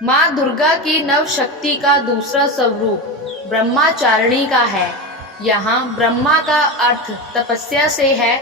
माँ दुर्गा की नव शक्ति का दूसरा स्वरूप ब्रह्मचारिणी का है। यहाँ ब्रह्मा का अर्थ तपस्या से है।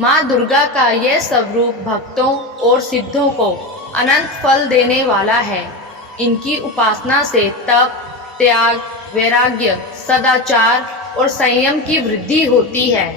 माँ दुर्गा का यह स्वरूप भक्तों और सिद्धों को अनंत फल देने वाला है। इनकी उपासना से तप, त्याग, वैराग्य, सदाचार और संयम की वृद्धि होती है।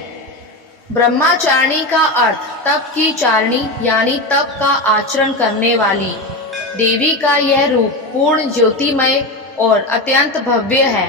ब्रह्मचारिणी का अर्थ तप की चारिणी यानी तप का आचरण करने वाली। देवी का यह रूप पूर्ण ज्योतिमय और अत्यंत भव्य है।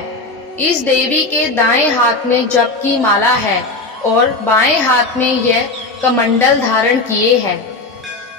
इस देवी के दाएं हाथ में जप की माला है और बाएं हाथ में यह कमंडल धारण किए है।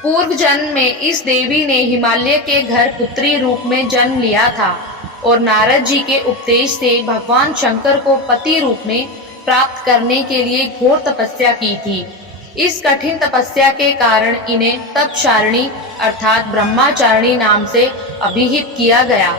पूर्व जन्म में इस देवी ने हिमालय के घर पुत्री रूप में जन्म लिया था और नारद जी के उपदेश से भगवान शंकर को पति रूप में प्राप्त करने के लिए घोर तपस्या की थी। इस कठिन तपस्या के कारण इन्हें तपचारिणी अर्थात ब्रह्मचारिणी नाम से अभिहित किया गया।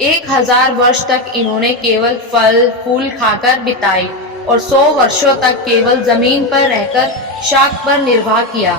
1000 वर्ष तक इन्होंने केवल फल फूल खाकर बिताई और 100 वर्षों तक केवल जमीन पर रहकर शाक पर निर्वाह किया।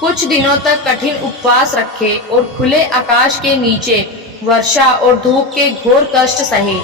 कुछ दिनों तक कठिन उपवास रखे और खुले आकाश के नीचे वर्षा और धूप के घोर कष्ट सहे।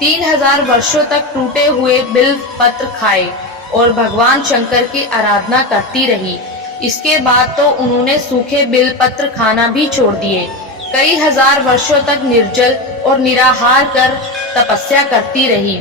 3000 वर्षों तक टूटे हुए बिल्व पत्र खाए और भगवान शंकर की आराधना करती रही। इसके बाद तो उन्होंने सूखे बिल्व पत्र खाना भी छोड़ दिए। कई हजार वर्षों तक निर्जल और निराहार कर तपस्या करती रही।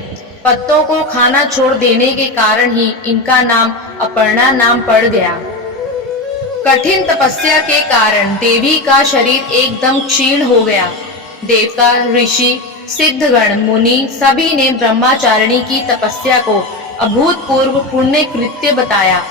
पत्तों को खाना छोड़ देने के कारण ही इनका नाम अपर्णा नाम पड़ गया। कठिन तपस्या के कारण देवी का शरीर एकदम क्षीण हो गया। देवता, ऋषि, सिद्धगण, मुनि सभी ने ब्रह्मचारिणी की तपस्या को अभूतपूर्व पुण्य कृत्य बताया,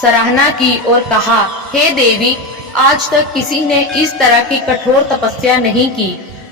सराहना की और कहा, हे देवी, आज तक किसी ने इस तरह की कठोर तपस्या नहीं की।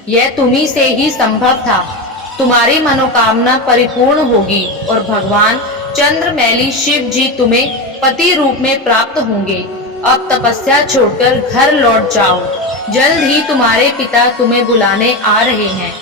यह तुम्ही से ही संभव था। तुम्हारी मनोकामना परिपूर्ण होगी और भगवान चंद्रमैली शिव जी तुम्हें पति रूप में प्राप्त होंगे। अब तपस्या छोड़कर घर लौट जाओ। जल्द ही तुम्हारे पिता तुम्हें बुलाने आ रहे हैं।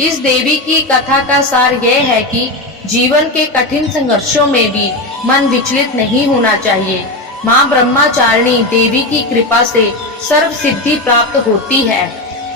इस देवी की कथा का सार यह है कि जीवन के कठिन संघर्षों में भी मन विचलित नहीं होना चाहिए। माँ ब्रह्मचारिणी देवी की कृपा से सर्व सिद्धि प्राप्त होती है।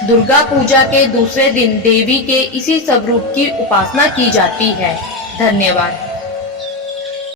दुर्गा पूजा के दूसरे दिन देवी के इसी स्वरूप की उपासना की जाती है। धन्यवाद।